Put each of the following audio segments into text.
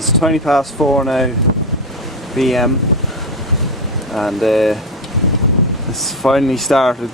It's 4:20 now PM, and it's finally started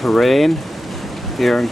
to rain here in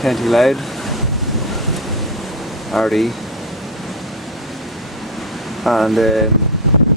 County Louth, Ardee, and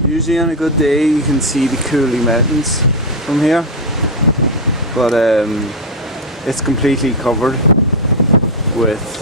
usually on a good day you can see the Cooley Mountains from here, but it's completely covered with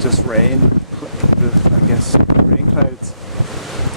just rain, I guess rain clouds.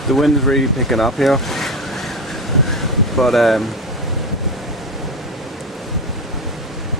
The wind is really picking up here, but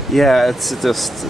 yeah, it's just, you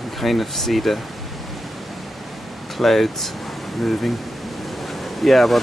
can kind of see the clouds moving. Yeah, but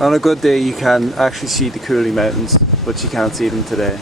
on a good day you can actually see the Cooley Mountains, but you can't see them today.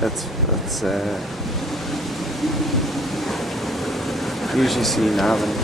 That's usually seen happening.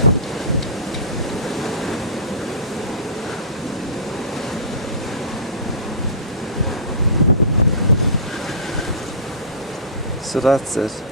So that's it.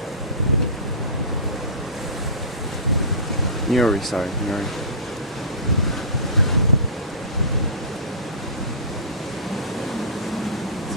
Newry. It's a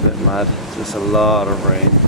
bit mad, just a lot of rain.